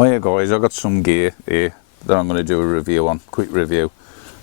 Oh yeah guys, I've got some gear here that I'm going to do a review on, quick review.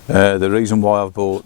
The reason why I've bought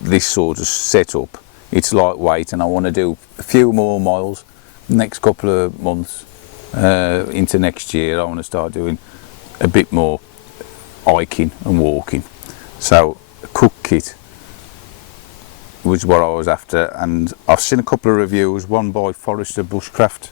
this sort of setup, it's lightweight and I want to do a few more miles next couple of months into next year. I want to start doing a bit more hiking and walking. So a cook kit was what I was after, and I've seen a couple of reviews, one by Forester Bushcraft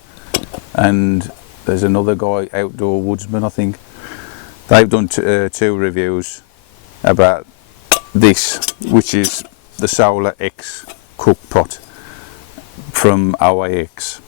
and there's another guy, Outdoor Woodsman, I think. They've done two reviews about this, which is the Sola-X Cookpot from OEX.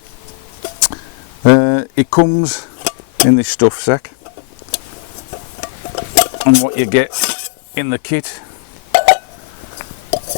It comes in this stuff sack, and what you get in the kit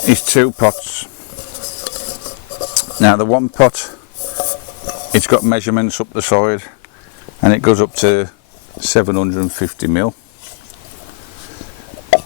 is two pots. Now the one pot, it's got measurements up the side and it goes up to 750 ml,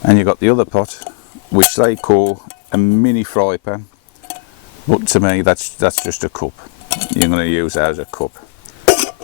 and you've got the other pot which they call a mini fry pan, but to me that's just a cup. You're going to use that as a cup.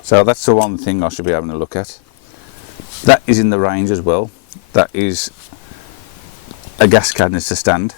So that's the one thing I should be having a look at. That is in the range as well. That is a gas canister stand,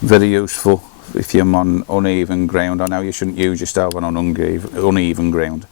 very useful if you're on uneven ground. I know you shouldn't use your stove on uneven ground,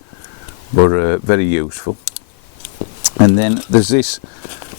but very useful. And then there's this,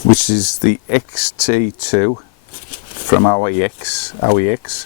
which is the XT2 from OEX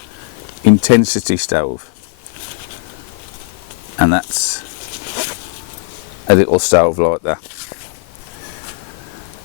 Intensity Stove, and that's a little stove like that.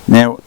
Now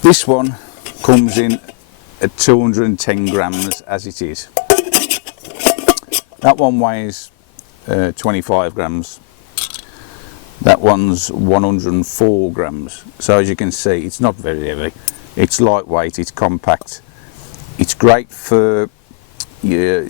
this one comes in at 210 grams as it is. That one weighs 25 grams. That one's 104 grams. So as you can see, it's not very heavy. It's lightweight, it's compact. It's great for your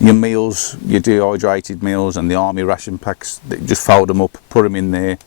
meals, your dehydrated meals and the army ration packs. Just fold them up, put them in there,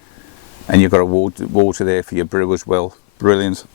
and you've got a water there for your brew as well. Brilliant.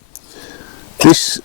This,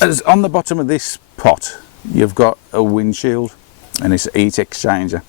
as on the bottom of this pot, you've got a windshield and it's a heat exchanger,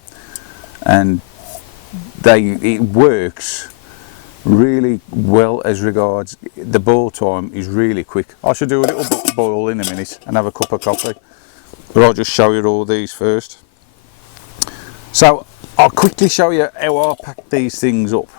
and it works really well as regards the boil time is really quick. I should do a little boil in a minute and have a cup of coffee, but I'll just show you all these first. So I'll quickly show you how I pack these things up.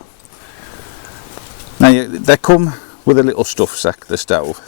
Now they come with a little stuff sack, the stove.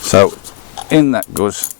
So in that goes,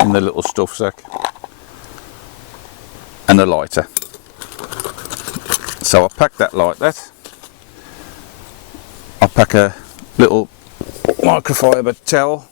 in the little stuff sack, and a lighter. So I pack that like that. I pack a little microfiber towel.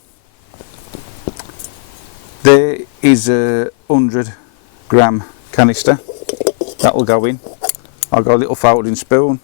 There is a 100-gram canister that will go in. I've got a little folding spoon,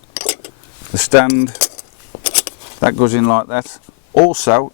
the stand that goes in like that. Also,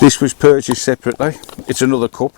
this was purchased separately. It's another cup.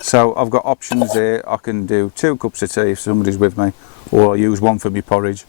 So I've got options there. I can do 2 cups of tea if somebody's with me, or I use one for my porridge,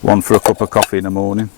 one for a cup of coffee in the morning.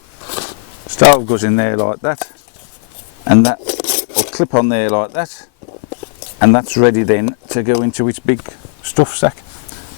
Stove goes in there like that, and that will clip on there like that, and that's ready then to go into its big stuff sack.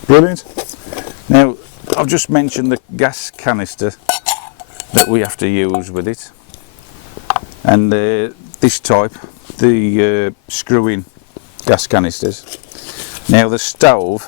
Brilliant. Now I've just mentioned the gas canister that we have to use with it, and this type, the screw-in gas canisters. Now the stove,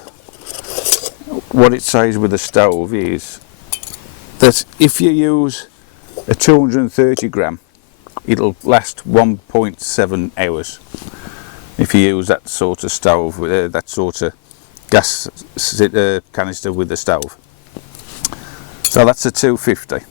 what it says with the stove is that if you use a 230 gram, it'll last 1.7 hours if you use that sort of stove, that sort of gas canister with the stove. So that's a 250.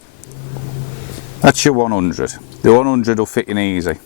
That's your 100. The 100 will fit in easy.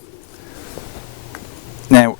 Now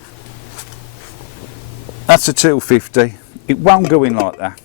that's a 250. It won't go in like that.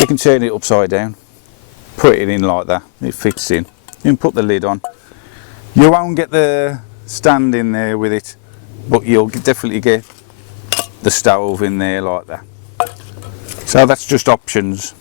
You can turn it upside down, put it in like that, it fits in. You can put the lid on. You won't get the stand in there with it, but you'll definitely get the stove in there like that. So that's just options.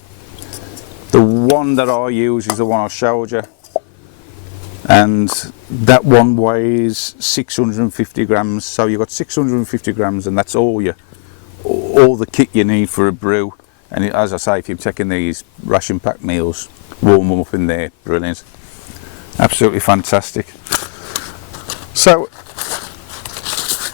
The one that I use is the one I showed you, and that one weighs 650 grams. So you've got 650 grams, and that's all the kit you need for a brew. And as I say, if you're taking these ration pack meals, warm them up in there. Brilliant, absolutely fantastic. So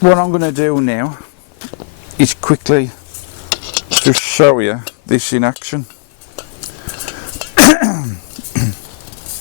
what I'm going to do now is quickly just show you this in action.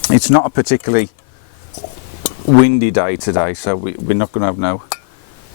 It's not a particularly windy day today, so we're not going to have no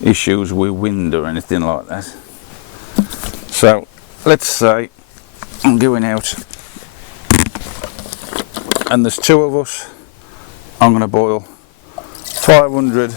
issues with wind or anything like that. So let's say I'm going out and there's two of us. I'm going to boil 500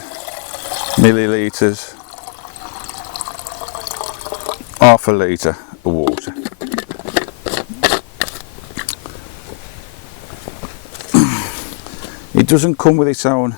millilitres, half a litre of water. It doesn't come with its own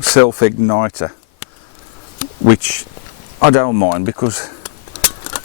self-igniter, which I don't mind because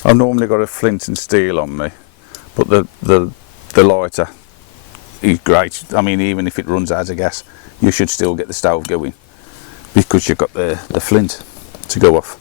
I've normally got a flint and steel on me, but the lighter is great. I mean, even if it runs out of gas, you should still get the stove going because you've got the flint to go off.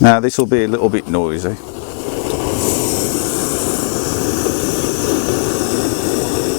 Now this will be a little bit noisy.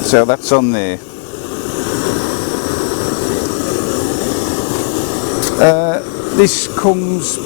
So that's on there.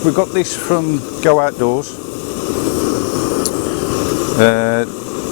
We got this from Go Outdoors.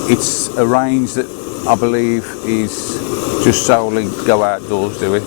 It's a range that I believe is just solely Go Outdoors do it.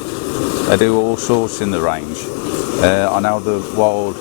They do all sorts in the range. I know the Wild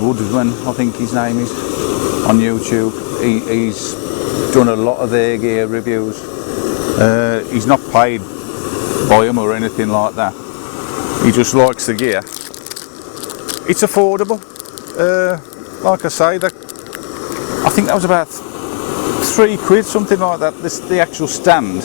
Woodsman, I think his name is, on YouTube. He's done a lot of their gear reviews. He's not paid by them or anything like that. He just likes the gear. It's affordable. Like I say, I think that was about £3, something like that. The actual stand.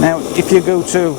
Now, if you go to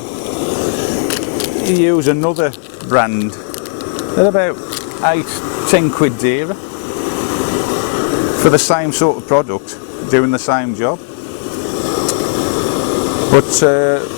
use another brand, they're about £8–10 dearer for the same sort of product, doing the same job. But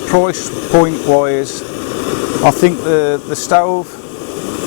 price point wise, I think the stove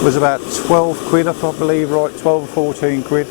was about £12, I believe, right, 12 or 14 quid.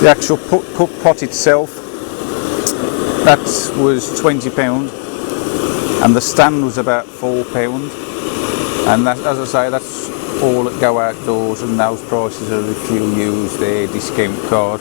The actual cook pot itself, that was £20, and the stand was about £4. And that, as I say, that's all at Go Outdoors, and those prices are if you use their discount card.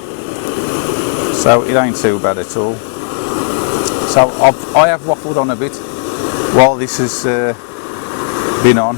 So it ain't too bad at all. So I have waffled on a bit while this has been on,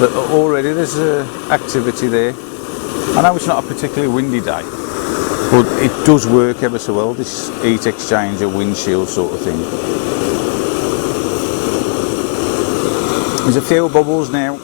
but already there's activity there. I know it's not a particularly windy day, but it does work ever so well, this heat exchanger windshield sort of thing. There's a few bubbles now,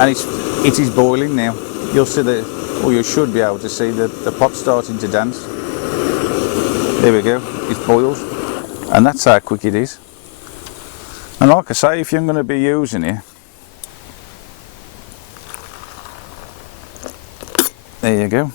and it is boiling now. You'll see or you should be able to see the pot starting to dance. There we go, it's boiled, and that's how quick it is. And like I say, if you're going to be using it, there you go.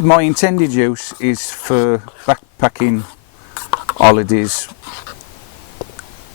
My intended use is for backpacking holidays.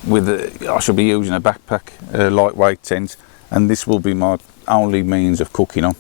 I should be using a backpack, a lightweight tent, and this will be my only means of cooking on.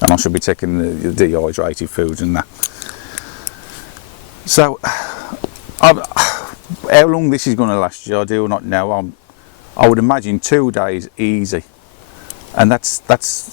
And I should be taking the dehydrated foods and that. So, how long this is going to last you, I do not know. I would imagine 2 days easy, and that's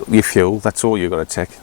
your fuel. That's all you've got to take.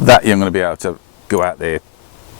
That you're going to be able to go out there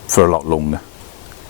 for a lot longer.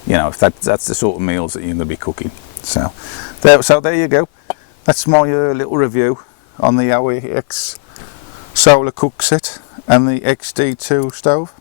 You know, if that's the sort of meals that you're going to be cooking. So there you go. That's my little review on the OEX Solar Cookset and the XD2 stove.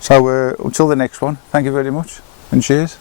So until the next one, thank you very much and cheers.